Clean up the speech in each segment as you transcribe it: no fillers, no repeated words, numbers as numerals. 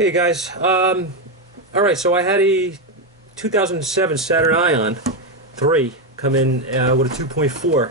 Hey guys, alright, so I had a 2007 Saturn Ion 3 come in with a 2.4.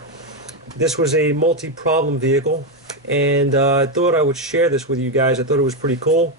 This was a multi-problem vehicle, and I thought I would share this with you guys. I thought it was pretty cool,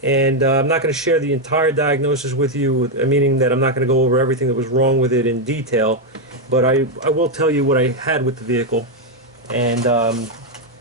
and I'm not going to share the entire diagnosis with you, meaning that I'm not going to go over everything that was wrong with it in detail, but I will tell you what I had with the vehicle and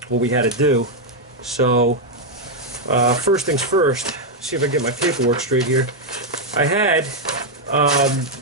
what we had to do. So first things first, see if I can get my paperwork straight here. I had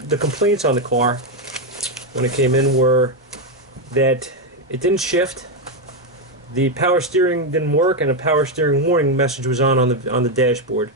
the complaints on the car when it came in were that it didn't shift, the power steering didn't work, and a power steering warning message was on the dashboard.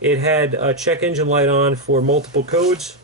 It had a check engine light on for multiple codes,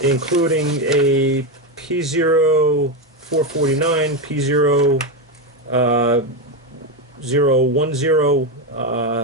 including a P0449, P0 010,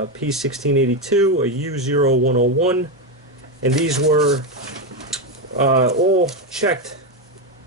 P1682, a U0101, and these were all checked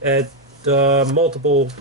at multiple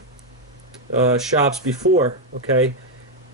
shops before. Okay,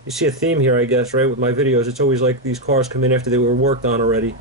you see a theme here, I guess, right? With my videos, it's always like these cars come in after they were worked on already.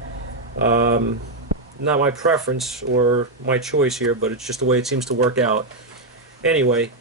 Not my preference or my choice here, but it's just the way it seems to work out. Anyway,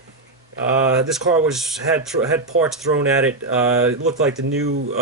this car had parts thrown at it. It looked like the new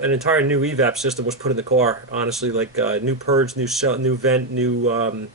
an entire new evap system was put in the car. Honestly, like new purge, new vent, new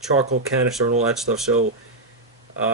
charcoal canister, and all that stuff. So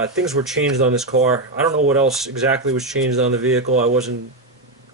things were changed on this car. I don't know what else exactly was changed on the vehicle. I wasn't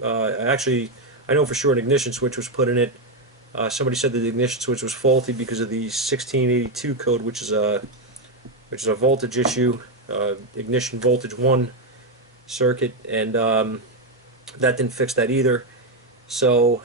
actually. I know for sure an ignition switch was put in it. Somebody said that the ignition switch was faulty because of the 1682 code, which is a voltage issue. Ignition voltage 1 circuit, and that didn't fix that either. So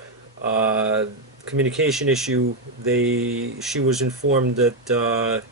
communication issue, she was informed that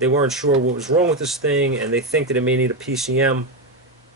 they weren't sure what was wrong with this thing, and they think that it may need a PCM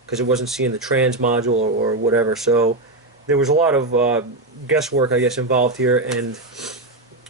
because it wasn't seeing the trans module or whatever. So there was a lot of guesswork, I guess, involved here, and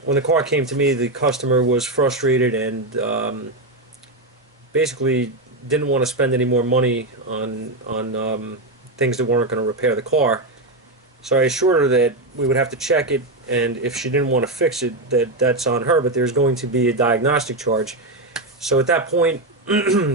when the car came to me, the customer was frustrated and basically didn't want to spend any more money on things that weren't going to repair the car. So I assured her that we would have to check it, and if she didn't want to fix it, that's on her, but there's going to be a diagnostic charge. So at that point,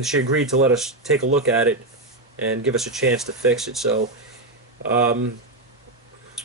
she agreed to let us take a look at it and give us a chance to fix it. So I'm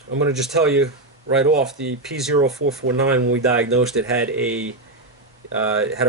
going to just tell you right off, the P0449, when we diagnosed it, had a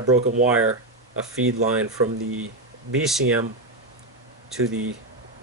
broken wire, a feed line from the BCM to the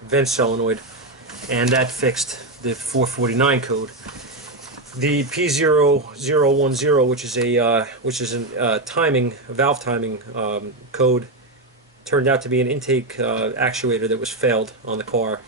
vent solenoid, and that fixed the 449 code. The P0010, which is a valve timing code, turned out to be an intake actuator that was failed on the car.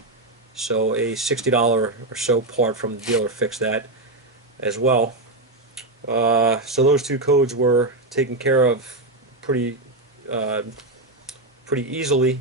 So a $60 or so part from the dealer fixed that as well. So those two codes were taken care of pretty easily,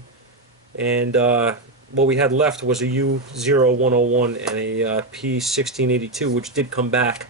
and what we had left was a U0101 and a P1682, which did come back,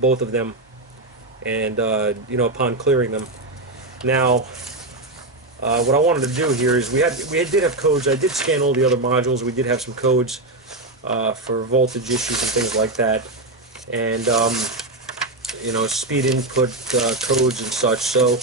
both of them, and upon clearing them. Now, what I wanted to do here is we did have codes. I did scan all the other modules. We did have some codes for voltage issues and things like that, and speed input codes and such. So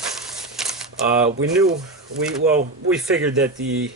we figured that the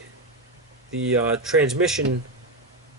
transmission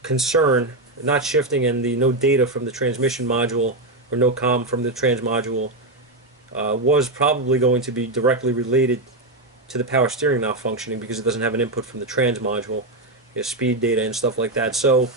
concern, not shifting, and the no data from the transmission module, or no comm from the trans module, was probably going to be directly related to the power steering malfunctioning, because it doesn't have an input from the trans module, speed data and stuff like that. So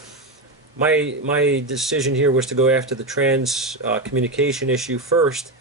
my decision here was to go after the trans communication issue first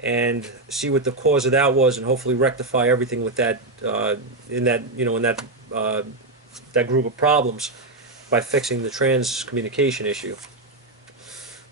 and see what the cause of that was, and hopefully rectify everything with that in that group of problems by fixing the trans communication issue.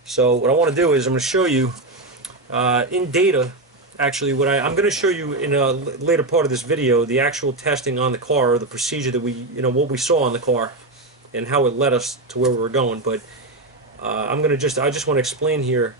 So what I want to do is I'm going to show you in data, actually, I'm going to show you in a later part of this video the actual testing on the car, or the procedure that what we saw on the car and how it led us to where we were going. But I just want to explain here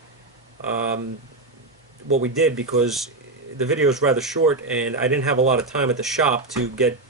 what we did, because the video is rather short and I didn't have a lot of time at the shop to get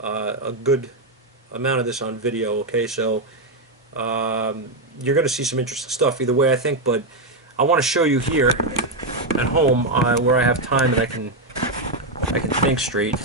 a good amount of this on video. Okay, so you're going to see some interesting stuff either way, I think. But I want to show you here at home where I have time and I can think straight.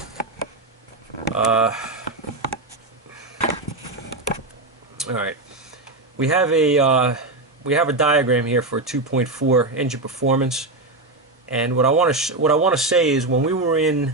All right, we have a diagram here for a 2.4 engine performance, and what I want to say is when we were in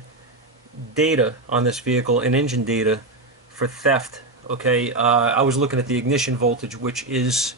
data on this vehicle, in engine data for theft, okay, I was looking at the ignition voltage, which is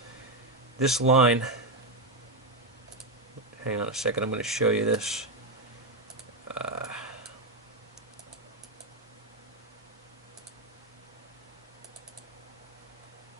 this line. Hang on a second, I'm going to show you this.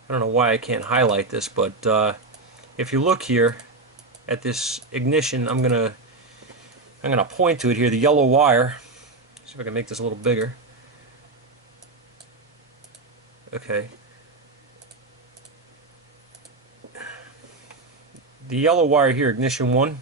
I don't know why I can't highlight this, but if you look here at this ignition, I'm gonna point to it here, the yellow wire. See if I can make this a little bigger. Okay. The yellow wire here, ignition 1,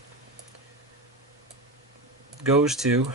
goes to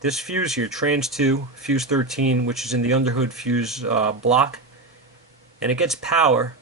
this fuse here, trans 2, fuse 13, which is in the underhood fuse block, and it gets power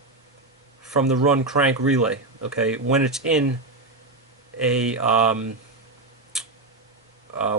from the run crank relay. Okay, when it's in a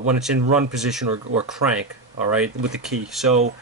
when it's in run position or crank. All right, with the key. So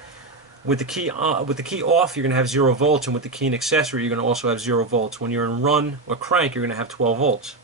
with the key off, you're going to have 0 volts, and with the key in accessory, you're going to also have 0 volts. When you're in run or crank, you're going to have 12 volts.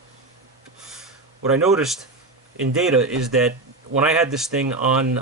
What I noticed in data is that when I had this thing on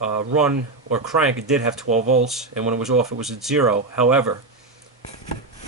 run or crank, it did have 12 volts, and when it was off, it was at 0. However,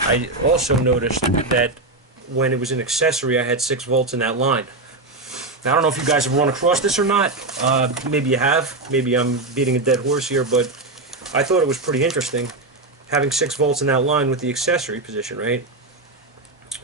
I also noticed that when it was in accessory, I had 6 volts in that line. Now, I don't know if you guys have run across this or not. Maybe you have. Maybe I'm beating a dead horse here, but I thought it was pretty interesting having 6 volts in that line with the accessory position, right?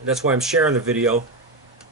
That's why I'm sharing the video.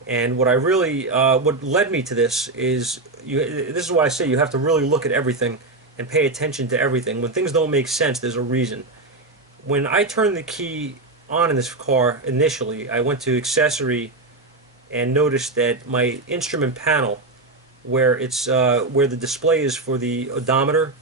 And what I really, what led me to this is, this is why I say you have to really look at everything and pay attention to everything. When things don't make sense, there's a reason. When I turned the key on in this car initially, I went to accessory and noticed that my instrument panel, where it's where the display is for the odometer,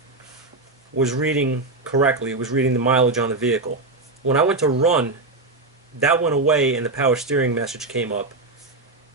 was reading correctly. It was reading the mileage on the vehicle. When I went to run, that went away and the power steering message came up.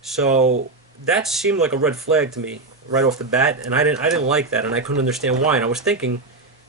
So that seemed like a red flag to me right off the bat, and I didn't like that, and I couldn't understand why. And I was thinking,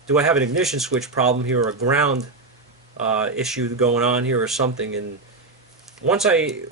do I have an ignition switch problem here, or a ground issue going on here, or something? And once I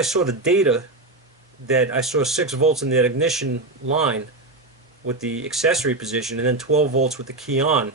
saw the data, that I saw 6 volts in that ignition line with the accessory position, and then 12 volts with the key on,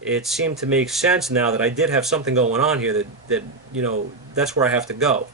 it seemed to make sense now that I did have something going on here, that you know, that's where I have to go.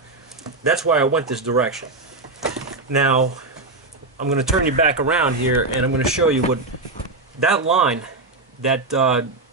That's why I went this direction. Now, I'm going to turn you back around here, and I'm going to show you what that line, that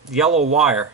yellow wire,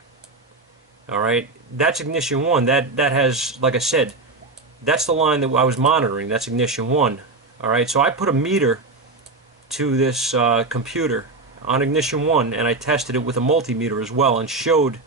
all right, that's ignition 1. That has, like I said, that's the line that I was monitoring. That's ignition 1. All right, so I put a meter to this computer on ignition 1, and I tested it with a multimeter as well, and showed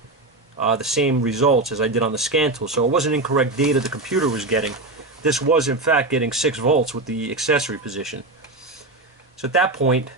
the same results as I did on the scan tool. So it wasn't incorrect data the computer was getting. This was in fact getting 6 volts with the accessory position. So at that point,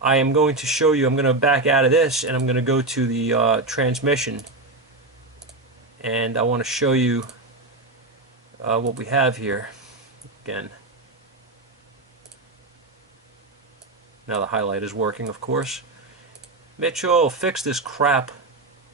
I am going to show you, I'm going to back out of this, and I'm going to go to the transmission, and I want to show you what we have here again. Now the highlight is working, of course. Mitchell, fix this crap.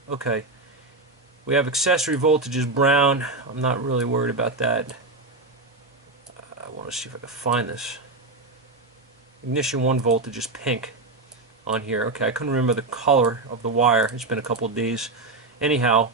Okay. We have accessory voltages brown. I'm not really worried about that. I want to see if I can find this. Ignition 1 voltage is pink on here. Okay, I couldn't remember the color of the wire. It's been a couple of days. Anyhow,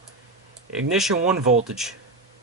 ignition 1 voltage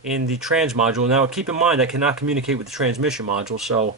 in the trans module. Now keep in mind I cannot communicate with the transmission module, so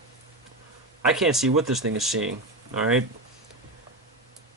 I can't see what this thing is seeing. Alright,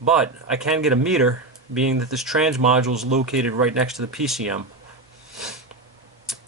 but I can get a meter, being that this trans module is located right next to the PCM,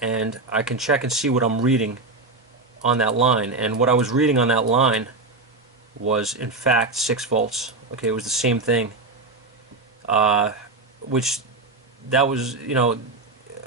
and I can check and see what I'm reading on that line. And what I was reading on that line was in fact 6 volts. Okay, it was the same thing, which that was, you know,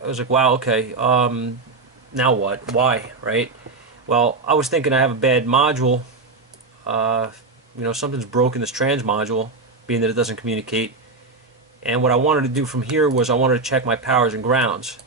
I was like, wow, okay, now what? Why, right? Well, I was thinking I have a bad module. You know, something's broken this trans module, being that it doesn't communicate. And what I wanted to do from here was I wanted to check my powers and grounds.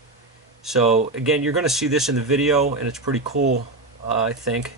So again, you're going to see this in the video, and it's pretty cool, I think,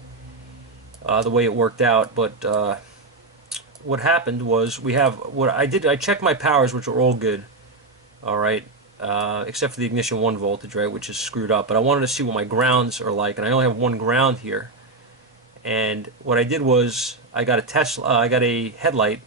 the way it worked out. But what happened was I checked my powers, which were all good, all right, except for the ignition 1 voltage, right, which is screwed up. But I wanted to see what my grounds are like, and I only have one ground here. And what I did was I got a headlight,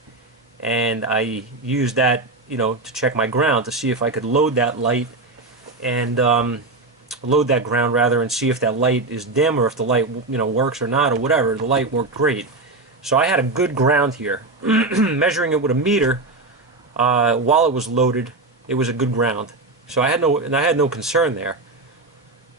and I used that, to check my ground to see if I could load that light and load that ground rather, and see if that light is dim or if the light works or not or whatever. The light worked great, so I had a good ground here. Measuring it with a meter while it was loaded, it was a good ground. So I had no concern there.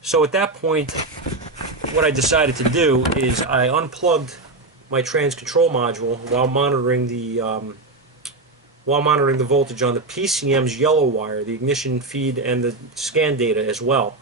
So at that point, what I decided to do is I unplugged my trans control module while monitoring the voltage on the PCM's yellow wire, the ignition feed, and the scan data as well.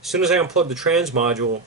As soon as I unplugged the trans module,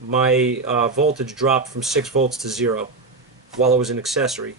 my voltage dropped from 6 volts to 0 while it was an accessory.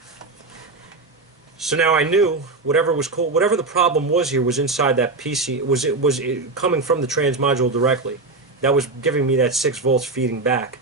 So now I knew whatever the problem was here was inside that PC, was coming from the trans module directly. That was giving me that 6 volts feeding back.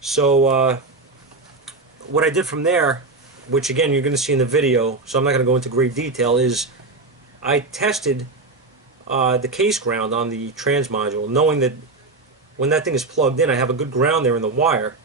So what I did from there, which again you're going to see in the video, so I'm not going to go into great detail, is I tested the case ground on the trans module, knowing that when that thing is plugged in, I have a good ground there in the wire.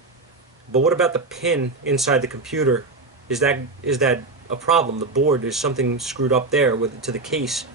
But what about the pin inside the computer? Is that a problem? The board, is something screwed up there to the case.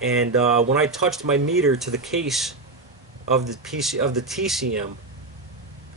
And when I touched my meter to the case of the TCM,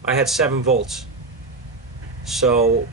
I had 7 volts. So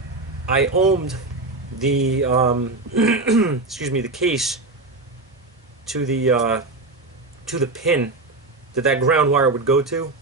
I ohmed the excuse me, the case to the pin that ground wire would go to,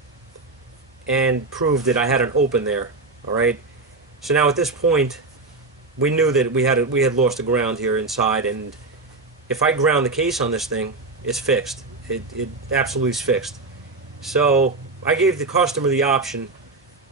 and proved that I had an open there. All right. So now at this point, we knew that we had lost the ground here inside, and if I ground the case on this thing, it's fixed. It absolutely is fixed. So I gave the customer the option.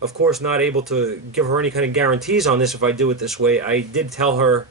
Of course, not able to give her any kind of guarantees on this if I do it this way. I did tell her,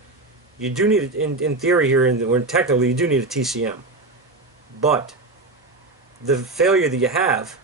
you do need, in theory here, or technically, you do need a TCM. But the failure that you have,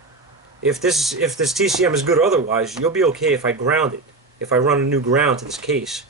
if this TCM is good otherwise, you'll be okay if I ground it. If I run a new ground to this case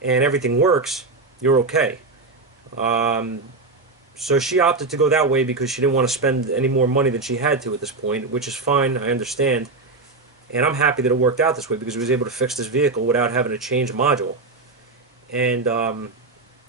and everything works, you're okay. So she opted to go that way because she didn't want to spend any more money than she had to at this point, which is fine, I understand. And I'm happy that it worked out this way because we was able to fix this vehicle without having to change a module. And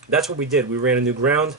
that's what we did. We ran a new ground,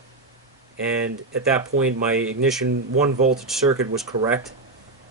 and at that point my ignition 1 voltage circuit was correct.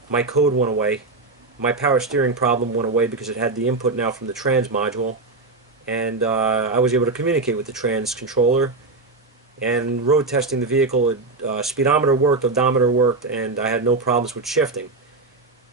My code went away. My power steering problem went away because it had the input now from the trans module. And I was able to communicate with the trans controller. And road testing the vehicle, speedometer worked, odometer worked, and I had no problems with shifting.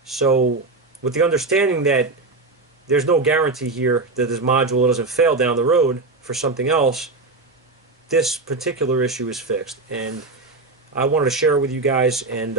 So with the understanding that there's no guarantee here that this module doesn't fail down the road for something else, this particular issue is fixed. And I wanted to share it with you guys. And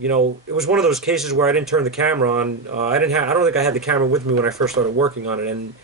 it was one of those cases where I didn't turn the camera on. I don't think I had the camera with me when I first started working on it. And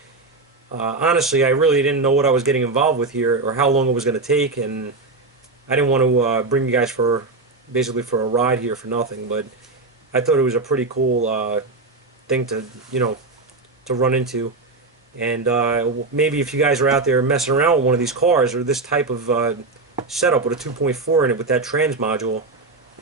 honestly, I really didn't know what I was getting involved with here or how long it was going to take. And I didn't want to bring you guys basically for a ride here for nothing. But I thought it was a pretty cool thing to run into. And maybe if you guys are out there messing around with one of these cars or this type of setup with a 2.4 in it with that trans module,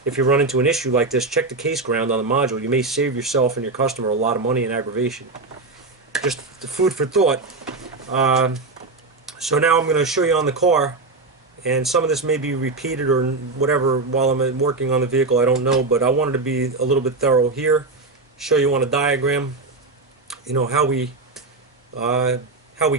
if you run into an issue like this, check the case ground on the module. You may save yourself and your customer a lot of money and aggravation. Just the food for thought. So now I'm going to show you on the car, and some of this may be repeated or whatever while I'm working on the vehicle, I don't know, but I wanted to be a little bit thorough here, show you on a diagram, how we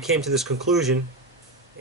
came to this conclusion.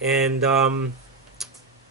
And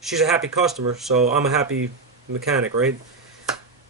she's a happy customer, so I'm a happy mechanic, right?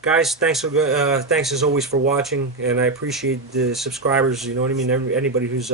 Guys, thanks as always for watching, and I appreciate the subscribers. You know what I mean? Anybody who's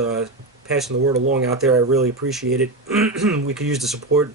passing the word along out there, I really appreciate it. We could use the support,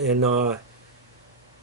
and we're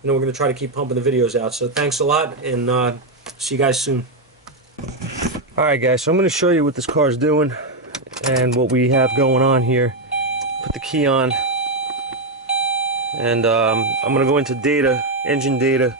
going to try to keep pumping the videos out. So thanks a lot, and see you guys soon. All right, guys. So I'm going to show you what this car is doing and what we have going on here. put the key on, and I'm going to go into data, engine data,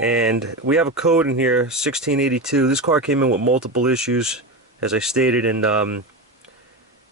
and we have a code in here, 1682. This car came in with multiple issues, as I stated, and I'm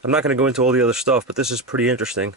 not going to go into all the other stuff, but this is pretty interesting.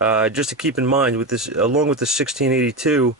Just to keep in mind, with this, along with the 1682,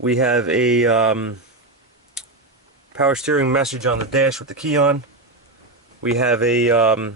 we have a power steering message on the dash with the key on. We have a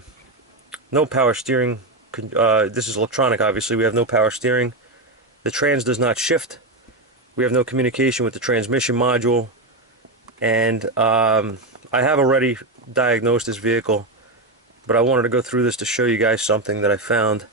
no power steering. This is electronic, obviously. We have no power steering. The trans does not shift. We have no communication with the transmission module. And I have already diagnosed this vehicle, but I wanted to go through this to show you guys something that I found.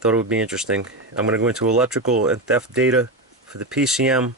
Thought it would be interesting. I'm going to go into electrical and theft data for the PCM,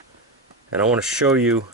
and I want to show you.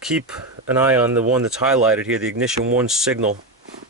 Keep an eye on the one that's highlighted here, the ignition 1 signal.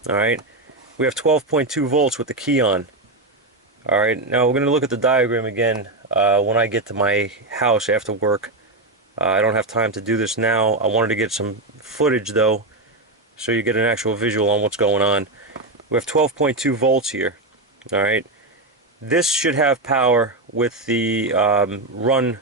Alright, we have 12.2 volts with the key on. Alright, now we're going to look at the diagram again when I get to my house after work. I don't have time to do this now. I wanted to get some footage though, so you get an actual visual on what's going on. We have 12.2 volts here. Alright, this should have power with the run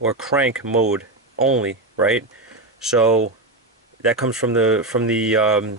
or crank mode only, right? So that comes from the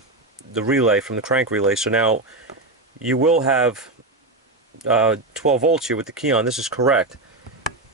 relay, from the crank relay. So now you will have 12 volts here with the key on. This is correct.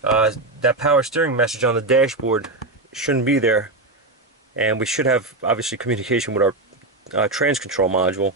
That power steering message on the dashboard shouldn't be there, and we should have obviously communication with our trans control module.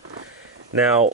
Now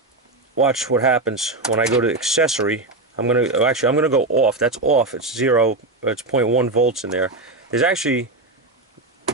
watch what happens when I go to accessory. I'm gonna go off. That's off. It's 0.1 volts in there. There's actually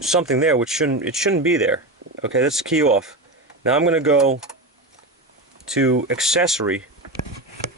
something there which shouldn't be there. Okay, that's key off. Now I'm going to go to accessory.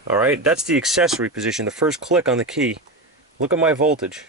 Alright, that's the accessory position, the first click on the key. Look at my voltage.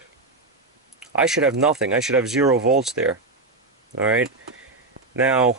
I should have nothing. I should have 0 volts there. Alright, now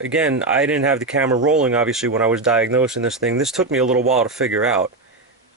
again, I didn't have the camera rolling obviously when I was diagnosing this thing. This took me a little while to figure out.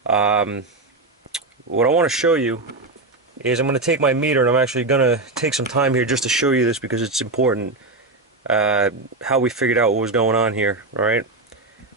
What I want to show you is I'm going to take my meter, and I'm actually going to take some time here just to show you this because it's important, how we figured out what was going on here. Alright,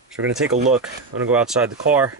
so we're going to take a look. I'm going to go outside the car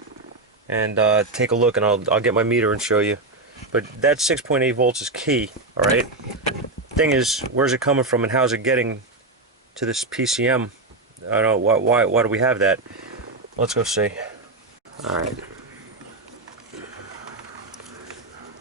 and take a look, and I'll get my meter and show you. But that 6.8 volts is key. Alright, thing is, where's it coming from and how's it getting to this PCM? I don't know, why do we have that? Let's go see. Alright,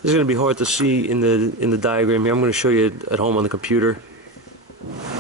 this is going to be hard to see in the diagram here. I'm going to show you at home on the computer.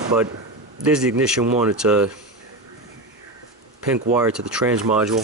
But there's the ignition 1. It's a pink wire to the trans module.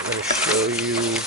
I'm going to show you.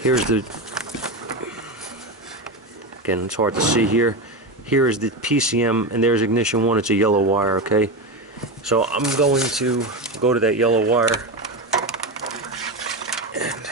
Here's the. Again, it's hard to see here. Here is the PCM, and there's ignition 1. It's a yellow wire, okay? So I'm going to go to that yellow wire. And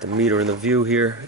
the meter in the view here.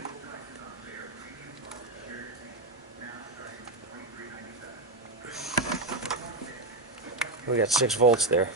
We got 6 volts there.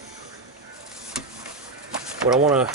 What I want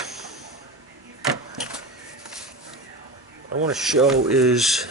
to show is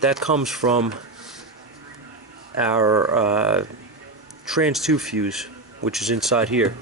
that comes from our trans 2 fuse, which is inside here,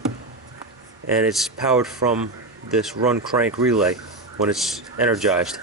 and it's powered from this run crank relay when it's energized.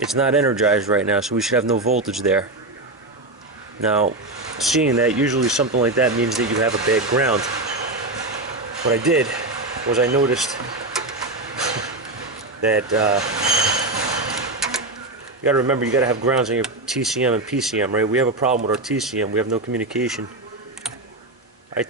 It's not energized right now, so we should have no voltage there. Now, seeing that, usually something like that means that you have a bad ground. What I did was I noticed that you got to remember, you got to have grounds on your TCM and PCM, right? We have a problem with our TCM. We have no communication. I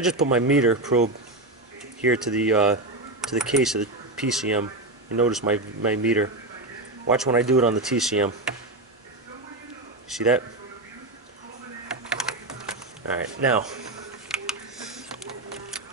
just put my meter probe here to the case of the PCM. You notice my meter. Watch when I do it on the TCM. See that? All right, now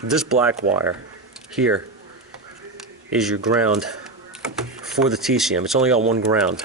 this black wire here is your ground for the TCM. It's only got one ground,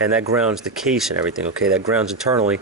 and that grounds the case and everything, okay? That grounds internally.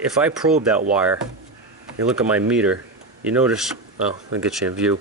if I probe that wire, you look at my meter, you notice, well, let me get you in view,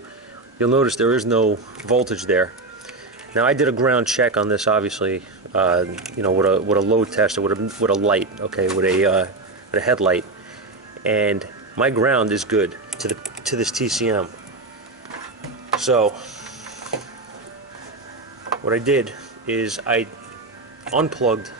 you'll notice there is no voltage there. Now I did a ground check on this, obviously, you know, with a load tester, with a light, okay, with a headlight, and my ground is good to this TCM. So what I did is I unplugged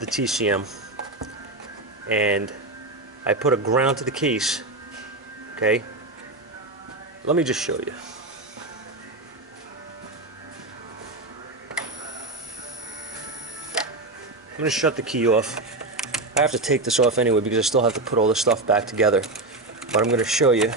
the TCM and I put a ground to the case. Okay, let me just show you. I'm going to shut the key off. I have to take this off anyway because I still have to put all this stuff back together, but I'm going to show you.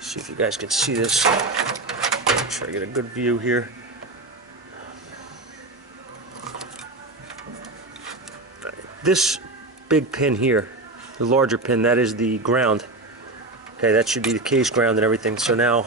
See if you guys can see this. Make sure I get a good view here. This big pin here, the larger pin, that is the ground. Okay, that should be the case ground and everything. So now,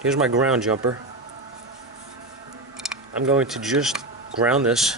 here's my ground jumper. I'm going to just ground this.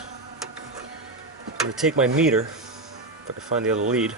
I'm going to take my meter, if I can find the other lead,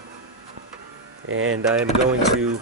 and I am going to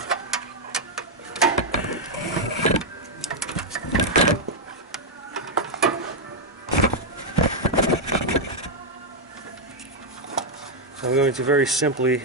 very simply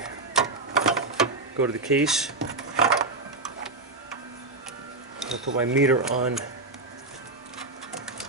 go to the case. I'll put my meter on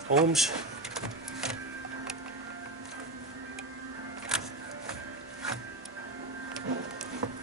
ohms.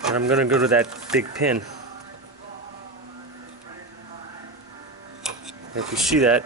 And I'm going to go to that big pin. If you see that,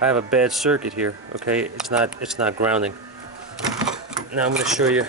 I have a bad circuit here. Okay, it's not grounding. Now I'm going to show you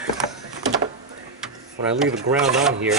when I leave a ground on here.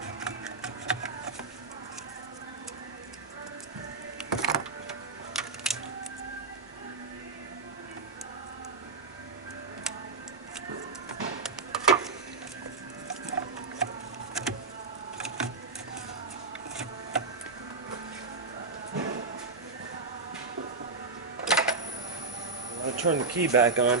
Turn the key back on,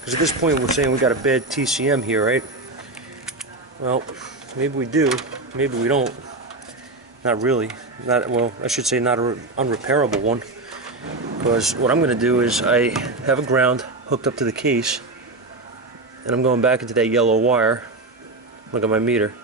because at this point we're saying we got a bad TCM here, right? Well, maybe we do, maybe we don't. Not really. Not, well, I should say not an unrepairable one, because what I'm going to do is I have a ground hooked up to the case, and I'm going back into that yellow wire. Look at my meter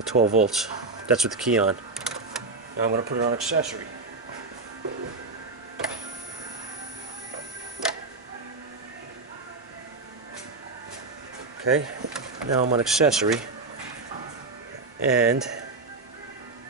at 12 volts. That's with the key on. Now I'm going to put it on accessory. Okay, now I'm on accessory, and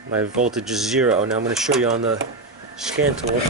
my voltage is 0. Now I'm going to show you on the scan tool.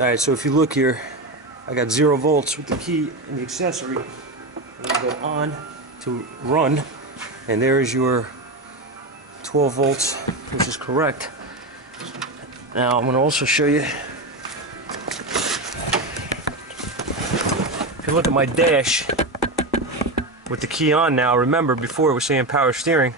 Alright, so if you look here, I got 0 volts with the key and the accessory. I'm going to go on to run, and there's your 12 volts, which is correct. Now I'm going to also show you, if you look at my dash with the key on now, remember before it was saying power steering,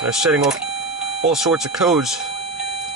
I was setting off all sorts of codes.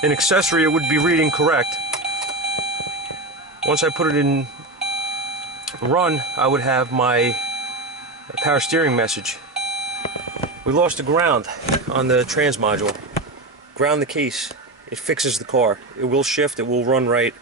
In accessory it would be reading correct. Once I put it in run, I would have my power steering message. We lost the ground on the trans module. Ground the case. It fixes the car. It will shift, it will run right,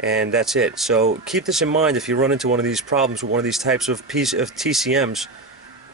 and that's it. So keep this in mind if you run into one of these problems with one of these types of TCMs.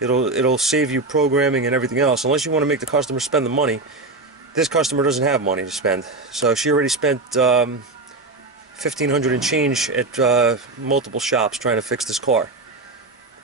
It'll save you programming and everything else. Unless you want to make the customer spend the money. This customer doesn't have money to spend. So she already spent $1,500 and change at multiple shops trying to fix this car.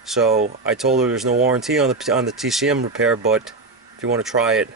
So I told her there's no warranty on the TCM repair, but if you want to try it,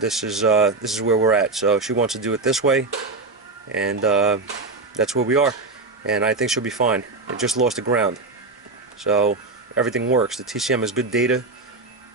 this is where we're at. So she wants to do it this way, and that's where we are. And I think she'll be fine. It just lost the ground, so everything works. The TCM has good data,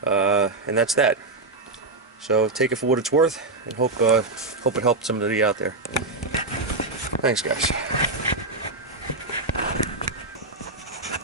and that's that. So take it for what it's worth, and hope it helped somebody out there. Thanks, guys.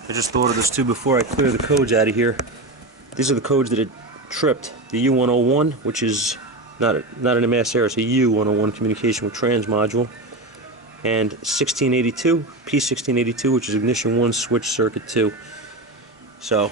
I just thought of this too before I clear the codes out of here. These are the codes that it tripped. The U101, which is not an MS error, it's a U101 communication with trans module, and 1682, P1682, which is ignition 1, switch circuit 2. So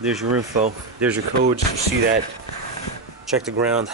there's your info. There's your codes. You see that. Check the ground.